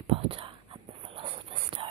Harry Potter and the Philosopher's Stone.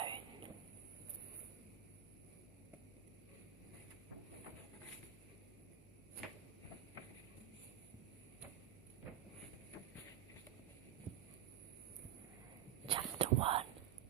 Chapter 1.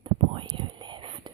The Boy Who Lived.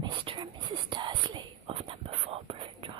Mr. and Mrs. Dursley of number 4 Privet Drive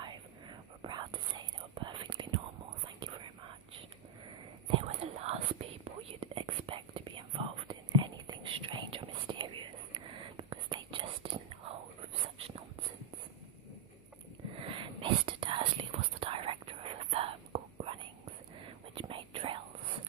were proud to say they were perfectly normal, thank you very much. They were the last people you'd expect to be involved in anything strange or mysterious, because they just didn't hold with such nonsense. Mr. Dursley was the director of a firm called Grunnings, which made drills.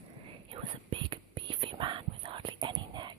He was a big, beefy man with hardly any neck,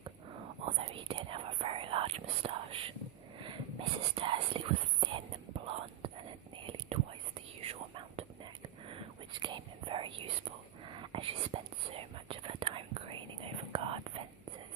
although he did have a very large moustache. Mrs. Dursley was thin and blonde and had nearly twice the usual amount of neck, which came in very useful, as she spent so much of her time craning over guard fences,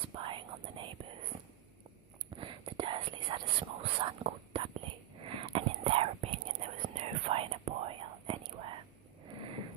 spying on the neighbours. The Dursleys had a small son called Dudley, and in their opinion there was no finer boy anywhere.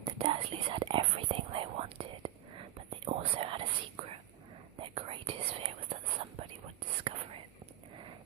The Dursleys had everything they wanted, but they also had a secret. Their greatest fear was that somebody would discover it.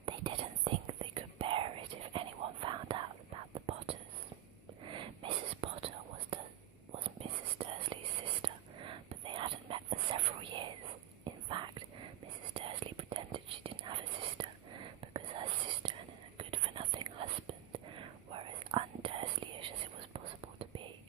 They didn't think they could bear it if anyone found out about the Potters. Mrs. Potter was Mrs. Dursley's sister, but they hadn't met for several years. In fact, Mrs. Dursley pretended she didn't have a sister, because her sister and her good-for-nothing husband were as un-Dursleyish as it was possible to be.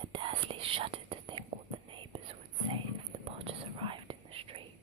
The Dursleys shuddered to think what the neighbours would say if the Potters arrived in the street.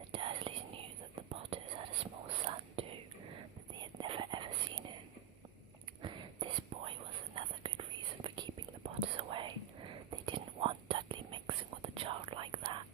The Dursleys knew that the Potters had a small son too, but they had never ever seen him. This boy was another good reason for keeping the Potters away. They didn't want Dudley mixing with a child like that.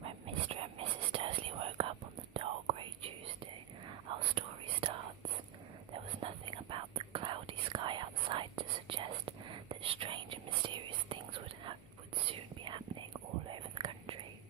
When Mr. and Mrs. Dursley woke up on the dull grey Tuesday, our story starts. There was nothing about the cloudy sky outside to suggest that strange and mysterious things would soon be happening all over the country.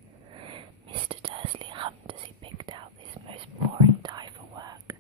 Mr. Dursley hummed as he picked out his most boring tie for work,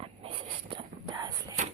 and Mrs. Dursley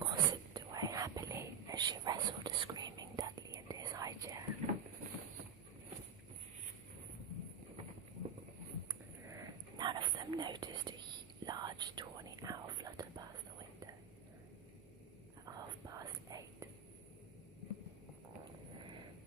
gossiped away happily as she wrestled a screaming Dudley into his high chair. None of them noticed a large tawny owl flutter past the window at 8:30.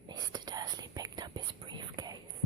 Mr. Dursley picked up his briefcase,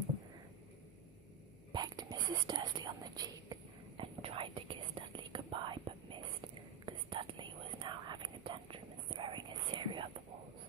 pecked Mrs. Dursley on the cheek, and tried to kiss Dudley goodbye, but missed, because Dudley was now having a tantrum and throwing his cereal at the walls.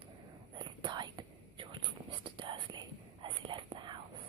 Little tyke, chortled Mr. Dursley as he left the house.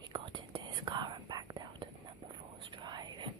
He got into his car and backed out of number 4's drive.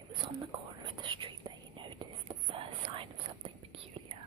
It was on the corner of the street that he noticed the first sign of something peculiar.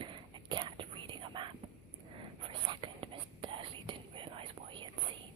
A cat reading a map. For a second, Mr. Dursley didn't realise what he had seen.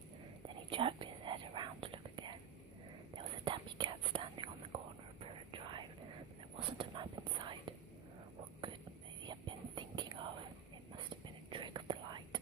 Then he jerked his head around to look again. There was a tabby cat standing on the corner of Privet Drive, but there wasn't a map in sight. What could he have been thinking of? It must have been a trick of the light.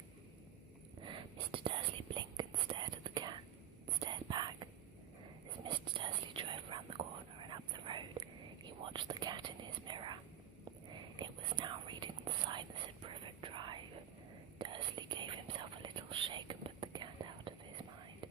Mr. Dursley blinked and stared at the cat, stared back. As Mr. Dursley drove round the corner and up the road, he watched the cat in his mirror. It was now reading the sign that said Privet Drive. Dursley gave himself a little shake and put the cat out of his mind.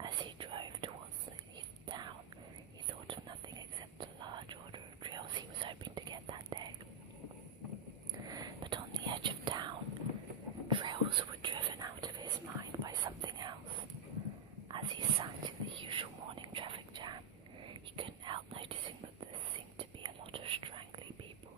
As he drove towards the town, he thought of nothing except a large order of drills he was hoping to get that day. But on the edge of town, drills were driven out of his mind by something else. As he sat in the usual morning traffic jam, he couldn't help noticing that there seemed to be a lot of strangly people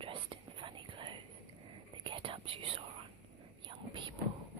dressed in funny clothes, the get-ups you saw on young people.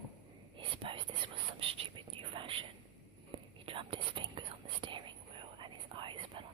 He supposed this was some stupid new fashion. He drummed his fingers on the steering wheel and his eyes fell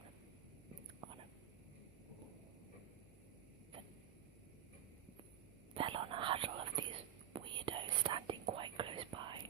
on a huddle of these weirdos standing quite close by.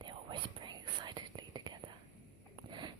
They were whispering excitedly together.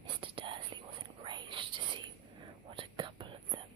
Mr. Dursley was enraged to see what a couple of them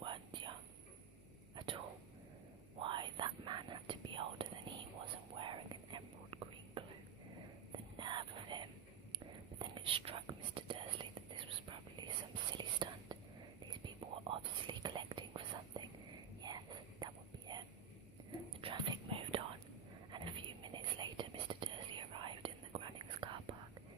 weren't young at all. Why, that man had to be older than he was and wearing an emerald green cloak. The nerve of him. But then it struck Mr. Dursley that this was probably some silly stunt. These people were obviously collecting for something. Yes, that would be it. The traffic moved on.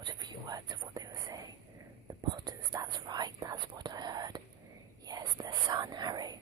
caught a few words of what they were saying. "The Potters, that's right, that's what I heard. Yes, their son, Harry."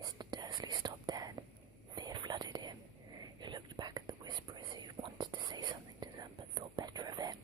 Mr. Dursley stopped dead. Fear flooded him. He looked back at the whisperers who wanted to say something to them but thought better of it.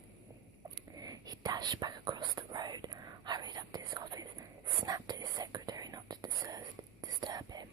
He dashed back across the road, hurried up to his office, snapped at his secretary not to disturb him,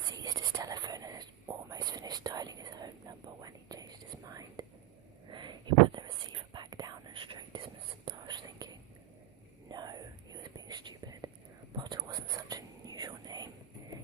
seized his telephone and had almost finished dialing his home number when he changed his mind. He put the receiver back down and stroked his moustache, thinking, no, he was being stupid. Potter wasn't such an unusual name.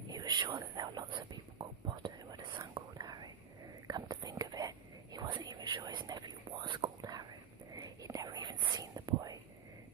He was sure that there were lots of people called Potter who had a son called Harry. Come to think of it, he wasn't even sure his nephew was called Harry. He'd never even seen the boy.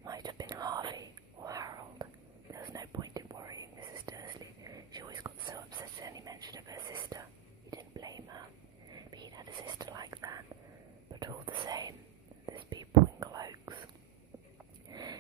Might have been Harvey or Harold. There was no point in worrying Mrs. Dursley. She always got so upset at any mention of her sister. He didn't blame her. But he'd had a sister like that. But all the same, there's people in cloaks.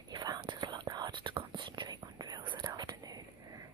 He found it a lot harder to concentrate on drills that afternoon,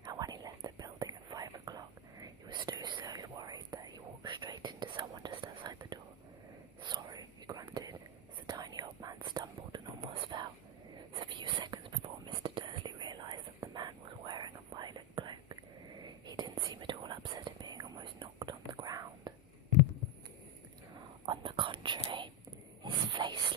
and when he left the building at 5 o'clock, he was still so worried that he walked straight into someone just outside the door. "Sorry," he grunted, as the tiny old man stumbled and almost fell. It was a few seconds before Mr. Dursley realised that the man was wearing a violet cloak. He didn't seem at all upset at being almost knocked on the ground. On the contrary, his face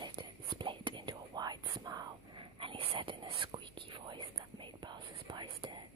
split into a wide smile, and he said in a squeaky voice that made passers-by stare,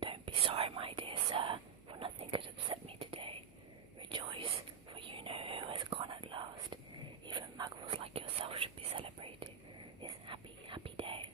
"Don't be sorry, my dear sir, for nothing could upset me today. Rejoice, for you know who has gone at last. Even muggles like yourself should be celebrating this happy, happy day."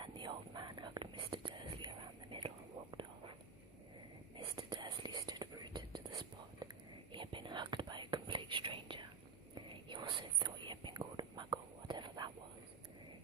And the old man hugged Mr. Dursley around the middle and walked off. Mr. Dursley stood rooted to the spot. He had been hugged by a complete stranger. He also thought he had been called a muggle, whatever that was.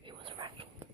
He was rattled.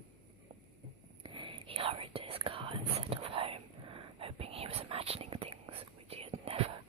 He hurried to his car and set off home, hoping he was imagining things which he had never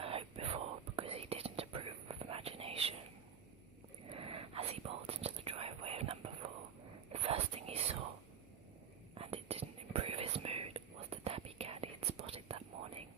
hoped before, because he didn't approve of imagination. As he pulled into the driveway of number 4, the first thing he saw, and it didn't improve his mood, was the tabby cat he had spotted that morning.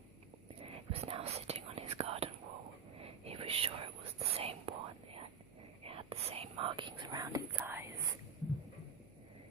It was now sitting on his garden wall. He was sure it was the same one. It had the same markings around its eyes.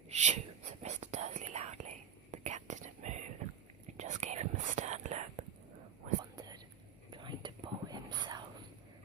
"Shoo," said Mr. Dursley loudly. The cat didn't move. It just gave him a stern look. Wondered, trying to pull himself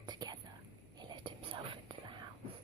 together, he let himself into the house.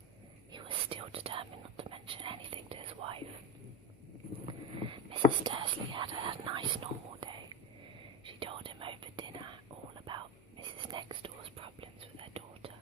He was still determined not to mention anything to his wife. Mrs. Dursley had a nice normal day. She told him over dinner all about Mrs. Nextdoor's problems with her daughter,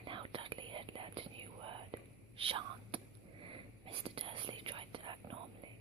and how Dudley had learnt a new word, shan't. Mr. Dursley tried to act normally.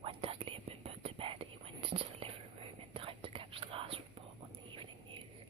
When Dudley had been put to bed, he went into the living room in time to catch the last report on the evening news.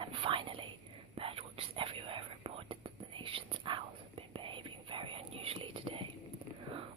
And finally, birdwatchers everywhere reported that the nation's owls had been behaving very unusually today.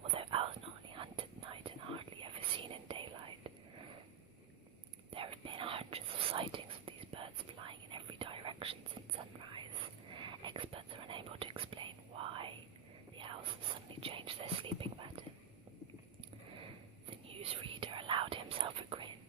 Although owls not only hunt at night and are hardly ever seen in daylight, there have been hundreds of sightings of these birds flying in every direction since sunrise. Experts are unable to explain why the owls have suddenly changed their sleeping pattern. The newsreader allowed himself a grin.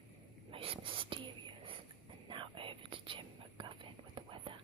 Most mysterious. And now over to Jim McGuffin with the weather.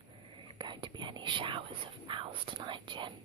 "Going to be any showers of owls tonight, Jim?"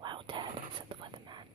"Well, Ted," said the weatherman,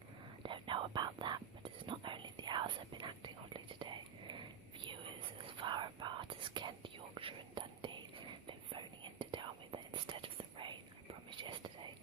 "don't know about that, but it's not only the owls that have been acting oddly today. Viewers as far apart as Kent, Yorkshire and Dundee have been phoning in to tell me that instead of the rain I promised yesterday,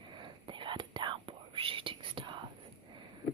they've had a downpour of shooting stars.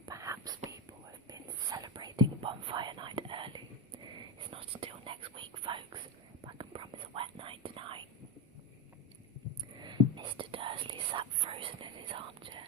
Perhaps people have been celebrating bonfire night early. It's not until next week, folks, but I can promise a wet night tonight." Mr. Dursley sat frozen in his armchair.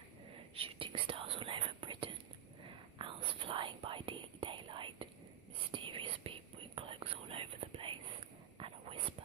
Shooting stars all over Britain, owls flying by daylight, mysterious people in cloaks all over the place, and a whisper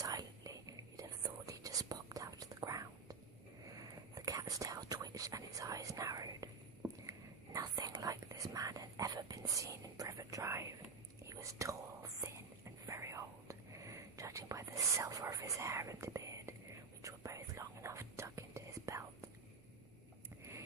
silently, you'd have thought he just popped out of the ground. The cat's tail twitched and his eyes narrowed. Nothing like this man had ever been seen in Privet Drive. He was tall, thin, and very old, judging by the silver of his hair and beard, which were both long enough to tuck into his belt.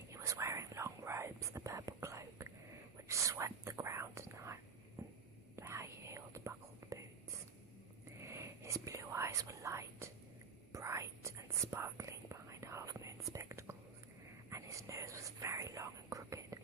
He was wearing long robes, a purple cloak, which swept the ground, and high-heeled buckled boots. His blue eyes were light, bright, and sparkling behind half-moon spectacles, and his nose was very long and crooked,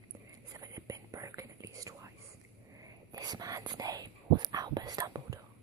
so it had been broken at least twice. This man's name was Albus Dumbledore.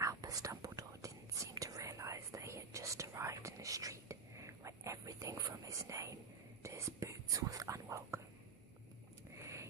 Albus Dumbledore didn't seem to realise that he had just arrived in a street where everything from his name to his boots was unwelcome.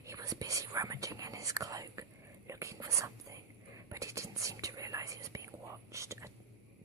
He was busy rummaging in his cloak, looking for something, but he didn't seem to realise he was being watched,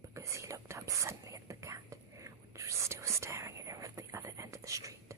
because he looked up suddenly at the cat, which was still staring at him at the other end of the street.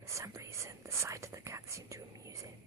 For some reason, the sight of the cat seemed to amuse him.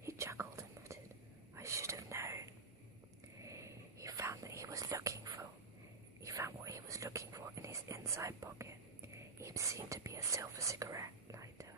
He chuckled and muttered, "I should have known." He found what he was looking for in his inside pocket. It seemed to be a silver cigarette lighter.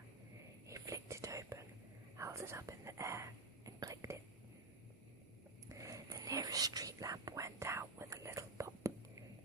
He flicked it open, held it up in the air, and clicked it. The nearest street lamp went out with a little pop.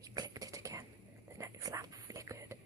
He clicked it again. The next lamp flickered.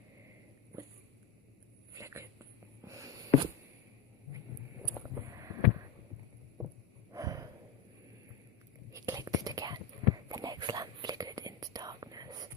He clicked it again. The next lamp flickered into darkness.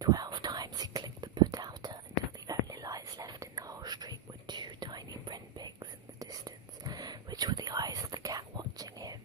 12 times he clicked the put-outer until the only lights left in the whole street were 2 tiny brin pigs in the distance, which were the eyes of the cat watching him.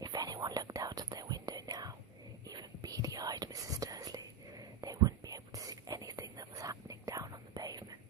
If anyone looked out of their window now, even beady-eyed Mrs. Dursley, they wouldn't be able to see anything that was happening down on the pavement.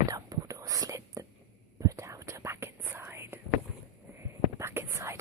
Dumbledore slipped the put-outer back inside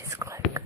his cloak.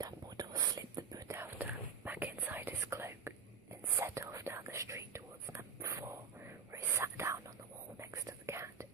Dumbledore slipped the put-outer back inside his cloak and set off down the street towards number 4, where he sat down on the wall next to the cat.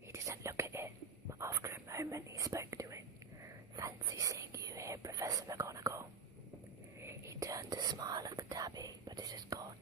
He didn't look at it, but after a moment he spoke to it. "Fancy seeing you here, Professor McGonagall." He turned to smile at the tabby, but it had gone.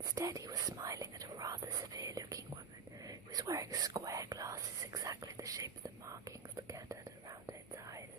Instead, he was smiling at a rather severe-looking woman who was wearing square glasses exactly the shape of the markings the cat had around its eyes.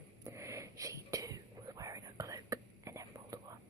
She, too, was wearing a cloak, an emerald one.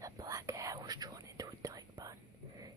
Her black hair was drawn into a tight bun.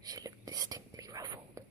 She looked distinctly ruffled.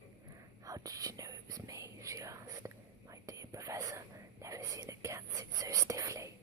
"How did you know it was me?" she asked. "My dear Professor, never seen a cat sit so stiffly."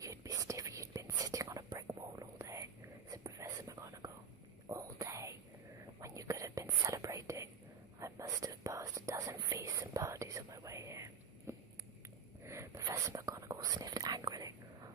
"You'd be stiff if you'd been sitting on a brick wall all day," said Professor McGonagall. "All day? When you could have been celebrating. I must have passed a dozen feasts and parties on my way here." Professor McGonagall sniffed angrily.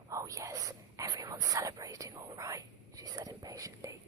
"Oh yes, everyone's celebrating all right," she said impatiently.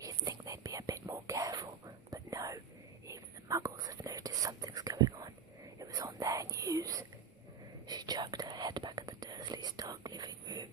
"You'd think they'd be a bit more careful, but no, even the Muggles have noticed something's going on. It was on their news." She jerked her head back at the Dursleys' dark living room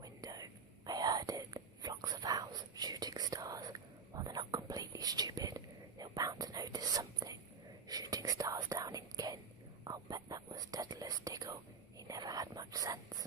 window. "I heard it. Flocks of owls, shooting stars. Well, they're not completely stupid. They're bound to notice something. Shooting stars down in Kent. I'll bet that was Daedalus Diggle. He never had much sense."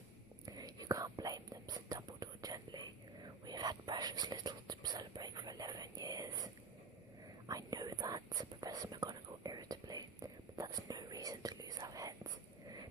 "You can't blame them," said Dumbledore gently. "We've had precious little to celebrate for 11 years. "I know that," said Professor McGonagall irritably, "but that's no reason to lose our heads.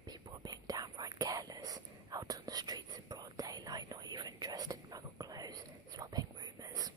People are being downright careless, out on the streets in broad daylight, not even dressed in Muggle clothes, swapping rumours."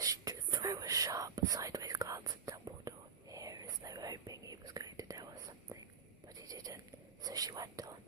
She threw a sharp, sideways glance at Dumbledore, here as though hoping he was going to tell her something, but he didn't, so she went on.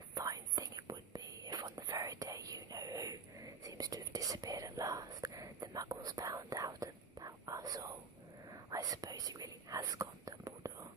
"A fine thing it would be if on the very day you-know-who seems to have disappeared at last, the Muggles found out about us all. I suppose he really has gone, Dumbledore."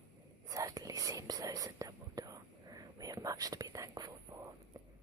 "Certainly seems so," said Dumbledore. "We have much to be thankful for.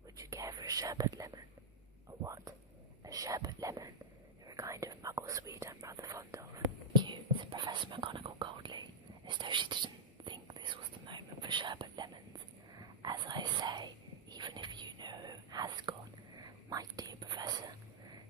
Would you care for a sherbet lemon?" "A what?" "A sherbet lemon. They're a kind of Muggle sweet I'm rather fond of." "Thank you," said Professor McGonagall coldly, as though she didn't think this was the moment for sherbet lemons. "As I say, even if you-know-who has gone, my dear Professor,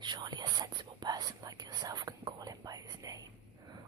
surely a sensible person like yourself can call him by his name.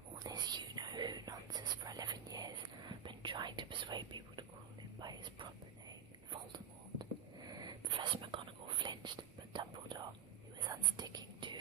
All this you-know-who nonsense for 11 years, been trying to persuade people to call him by his proper name, Voldemort.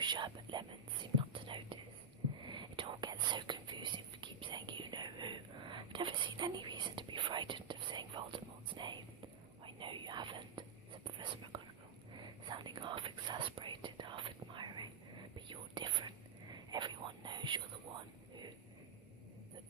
sherbet lemons seem not to notice. It all gets so confusing if you keep saying you know who. I've never seen any reason to be frightened of saying Voldemort's name. I know you haven't, said Professor McGonagall, sounding half exasperated, half admiring. But you're different. Everyone knows you're the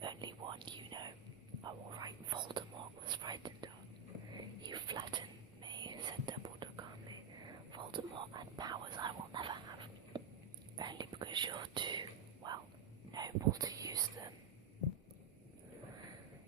only one you know. Oh, all right, Voldemort was frightened of. You flatten me, said Dumbledore calmly. Voldemort had powers I will never have. Only because you're too, noble to use them.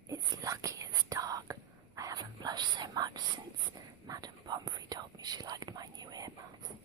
It's lucky it's dark. I haven't blushed so much since Madame Pomfrey told me she liked my new earmuffs.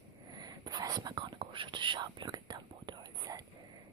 Professor McGonagall shot a sharp look at Dumbledore and said,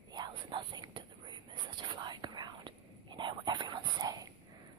the owl's nothing to the rumours that are flying around. You know what everyone's saying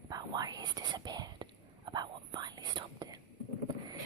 about why he's disappeared, about what finally stopped him.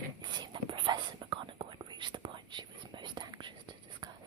It seemed that Professor McGonagall had reached the point she was most anxious to discuss,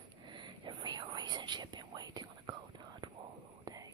the real reason she had been waiting on a cold, hard wall all day.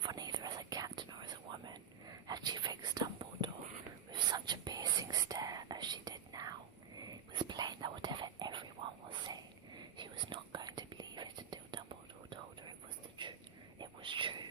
For neither as a captain nor as a woman had she fixed Dumbledore with such a piercing stare as she did now. It was plain that whatever everyone was saying, she was not going to believe it until Dumbledore told her it was true.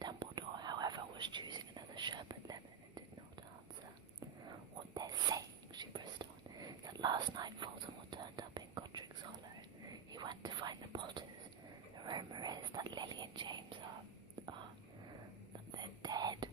Dumbledore, however, was choosing another sherbet lemon and did not answer. What they're saying, she pressed on, that last night Voldemort turned up in Godric's Hollow. He went to find the Potters. The rumour is that Lily and James that they're dead.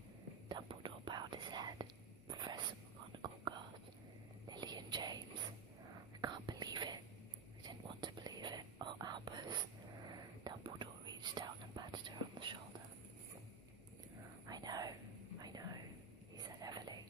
Dumbledore bowed his head. Professor McGonagall gasped. Lily and James. I can't believe it. I didn't want to believe it. Oh, Albus. Dumbledore reached out and patted her on the shoulder. I know, he said heavily.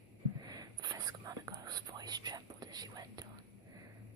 Professor McGonagall's voice trembled as she went on.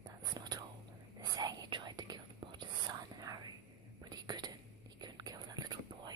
That's not all. They're saying he tried to kill the Potter's son, Harry, but he couldn't. He couldn't kill that little boy.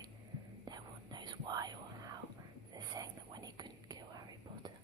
No one knows why or how. They're saying that when he couldn't kill Harry Potter,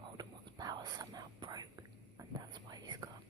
Voldemort's power somehow broke, and that's why he's gone.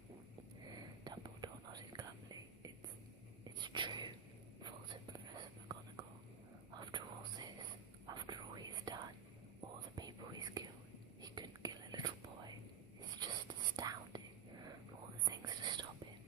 Dumbledore nodded glumly. It's true, faltered Professor McGonagall. After all he's done, all the people he's killed, he couldn't kill a little boy. It's just astounding, all the things to stop him.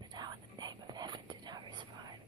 But how in the name of heaven did Harry survive?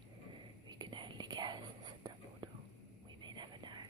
We can only guess, said Dumbledore. We may never know.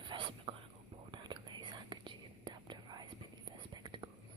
Professor McGonagall pulled out a lace handkerchief and tapped her eyes beneath her spectacles.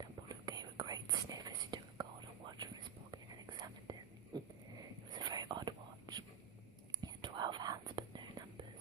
Dumbledore gave a great sniff as he took a golden watch from his pocket and examined it. It was a very odd watch. He had 12 hands but no numbers.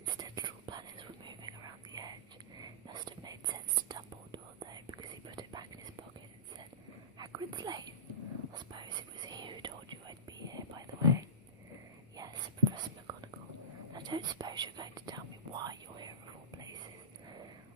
Instead, little planets were moving around the edge. It must have made sense to Dumbledore, though, because he put it back in his pocket and said, Hagrid's late. I suppose it was he who told you I'd be here, by the way. Yes, said Professor McGonagall. I don't suppose you're going to tell me why you're here of all places.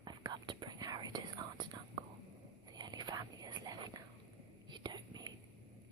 I've come to bring Harry to his aunt and uncle. The only family has left now.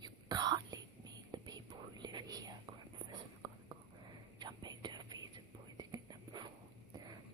You can't mean the people who live here, cried Professor McGonagall, jumping to her feet and pointing at number 4.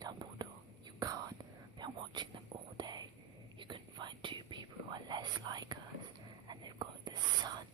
Dumbledore, you can't. I've been watching them all day. You couldn't find two people who are less like us, and they've got this son,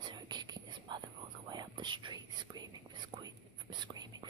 so kicking his mother all the way up the street, screaming for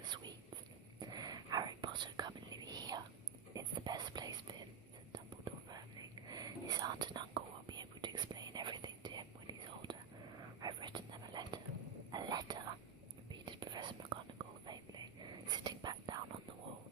sweets. Harry Potter, come and live here. It's the best place for him, said Dumbledore firmly. His aunt and uncle will be able to explain everything to him when he's older. I've written them a letter. A letter? Repeated Professor McGonagall vaguely, sitting back down on the wall.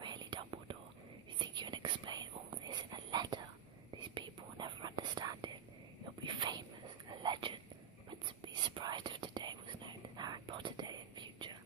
Really, Dumbledore, you think you can explain all this in a letter? These people will never understand it. You'll be famous, a legend. But be surprised if today was known as Harry Potter Day in future.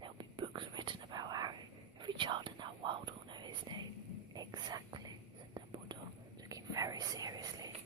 There'll be books written about Harry. Every child in our world will know his name. Exactly, said Dumbledore, looking very seriously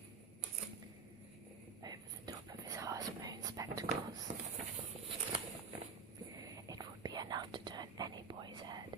over the top of his half-moon spectacles. It would be enough to turn any boy's head.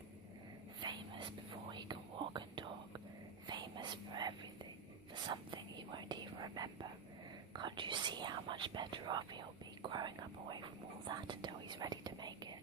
Famous before he can walk and talk. Famous for everything. For something he won't even remember. Can't you see how much better off he'll be growing up away from all that until he's ready to make it?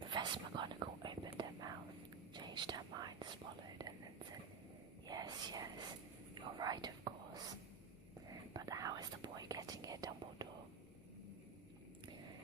Professor McGonagall opened her mouth, changed her mind, swallowed, and then said, Yes, you're right, of course. But how is the boy getting here, Dumbledore?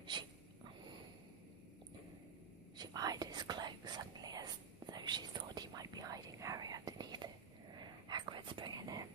She eyed his cloak suddenly as though she thought he might be hiding Harry underneath it. Hagrid's bringing him.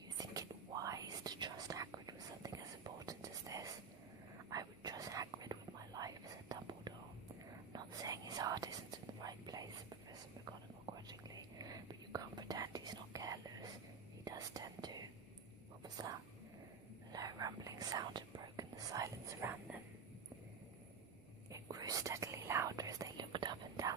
You think it wise to trust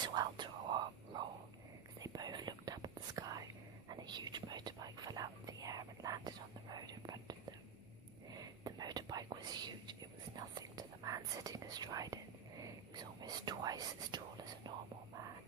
swelled to a roar as they both looked up at the sky, and a huge motorbike fell out of the air and landed on the road in front of them. The motorbike was huge. It was nothing to the man sitting astride it. It was almost twice as tall as a normal man,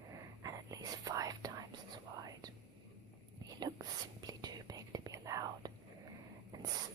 and at least 5 times as wide. He looked simply too big to be allowed, and so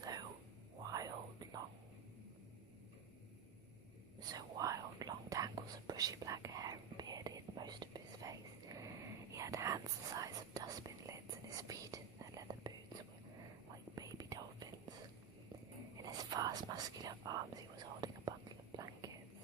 long tangles of bushy black hair and beard hid most of his face. He had hands the size of dustbin lids, and his feet in their leather boots were like baby dolphins. In his vast muscular arms he was holding a bundle of blankets.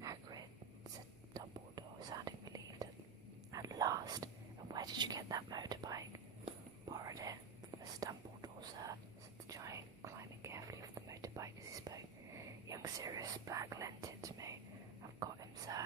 "Hagrid," said Dumbledore, sounding relieved. "At last! And where did you get that motorbike?" "Borrowed it, Professor Dumbledore, sir," said the giant, climbing carefully off the motorbike as he spoke. "Young Sirius Black lent it to me. I've got him, sir."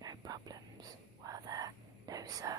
"No problems, were there?" "No, sir.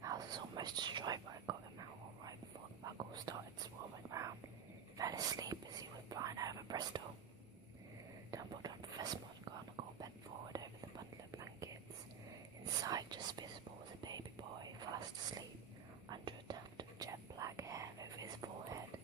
House is almost destroyed, but I got him out all right before the muggles started swarming round. He fell asleep as he was flying over Bristol." Dumbledore and Professor McGonagall bent forward over the bundle of blankets. Inside, just visible, was a baby boy fast asleep under a tuft of jet black hair over his forehead.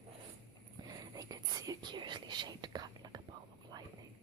They could see a curiously shaped cut like a bolt of lightning.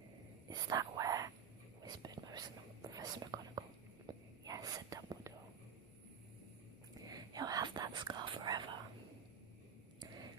"Is that where?" whispered Professor McGonagall. "Yes," said Dumbledore. "He'll have that scar forever."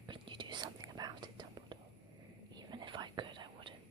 "Couldn't you do something about it, Dumbledore?" "Even if I could, I wouldn't.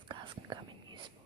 Scars can come in useful.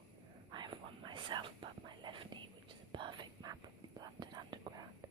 I have one myself above my left knee, which is a perfect map of the London Underground."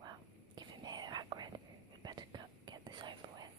"Well, give him here, Hagrid. We'd better get this over with."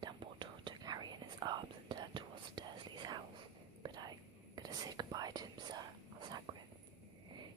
Dumbledore took Harry in his arms and turned towards the Dursleys' house. Could I say goodbye to him, sir?" asked Hagrid.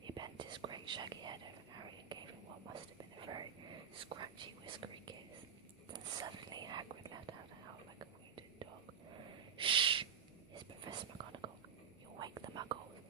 He bent his great shaggy head over Harry and gave him what must have been a very scratchy, whiskery kiss. Then suddenly Hagrid let out a howl like a wounded dog. "Shh!" hissed Professor McGonagall. "You'll wake the muggles."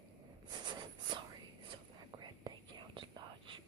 Sorry," sobbed Hagrid, taking out a large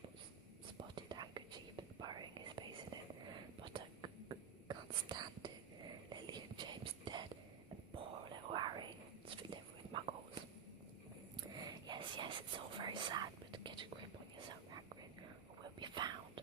spotted handkerchief and burying his face in it. "But I can't stand it. Lily and James dead, and poor little Harry to live with muggles." Yes, it's all very sad, but get a grip on yourself, Hagrid, or we'll be found,"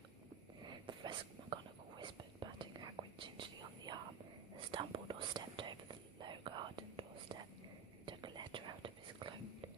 Professor McGonagall whispered, patting Hagrid gingerly on the arm as Dumbledore stepped over the low garden doorstep and took a letter out of his cloak,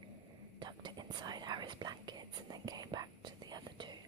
tucked it inside Harry's blankets, and then came back to the other two.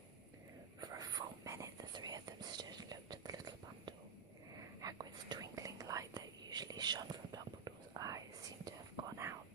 For a full minute the three of them stood and looked at the little bundle. Hagrid's twinkling light that usually shone from Dumbledore's eyes seemed to have gone out.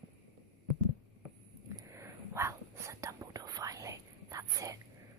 "Well," said Dumbledore finally, "that's it.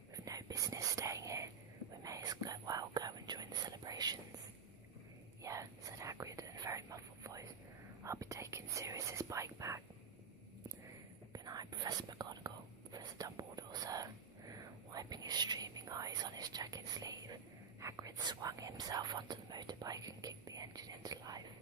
We've no business staying here. We may as well go and join the celebrations." "Yeah," said Hagrid in a very muffled voice. "I'll be taking Sirius's bike back." "Good night, Professor McGonagall. Professor Dumbledore, sir." Wiping his streaming eyes on his jacket sleeve, Hagrid swung himself onto the motorbike and kicked the engine into life.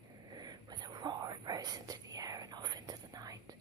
With a roar it rose into the air and off into the night.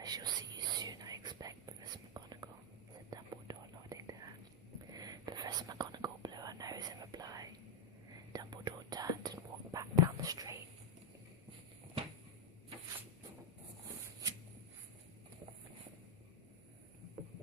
"I shall see you soon, I expect, Professor McGonagall," said Dumbledore, nodding to her. Professor McGonagall blew her nose in reply. Dumbledore turned and walked back down the street.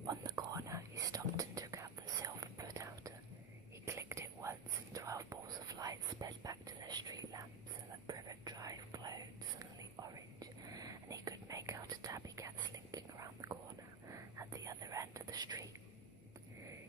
On the corner, he stopped and took out the silver put-outer. He clicked it once, and 12 balls of light sped back to their street lamps, so that Privet Drive glowed suddenly orange, and he could make out a tabby cat slinking around the corner at the other end of the street.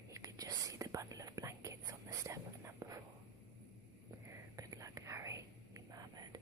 He could just see the bundle of blankets on the step of number 4. "Good luck, Harry," he murmured.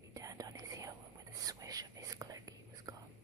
He turned on his heel, and with a swish of his cloak he was gone.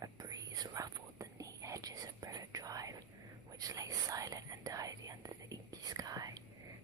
A breeze ruffled the neat edges of Privet Drive, which lay silent and tidy under the inky sky,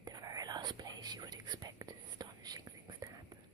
the very last place you would expect astonishing things to happen.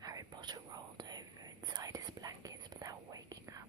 Harry Potter rolled over inside his blankets without waking up.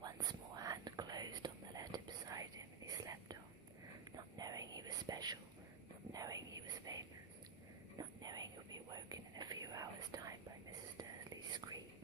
One small hand closed on the letter beside him, and he slept on, not knowing he was special, not knowing he was famous, not knowing he would be woken in a few hours' time by Mrs. Dursley's scream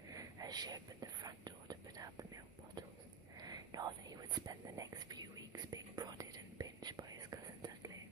as she opened the front door to put out the milk bottles, nor that he would spend the next few weeks being prodded and pinched by his cousin Dudley.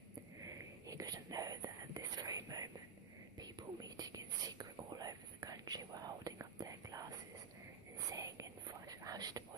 He couldn't know that at this very moment people meeting in secret all over the country were holding up their glasses and saying in hushed voices,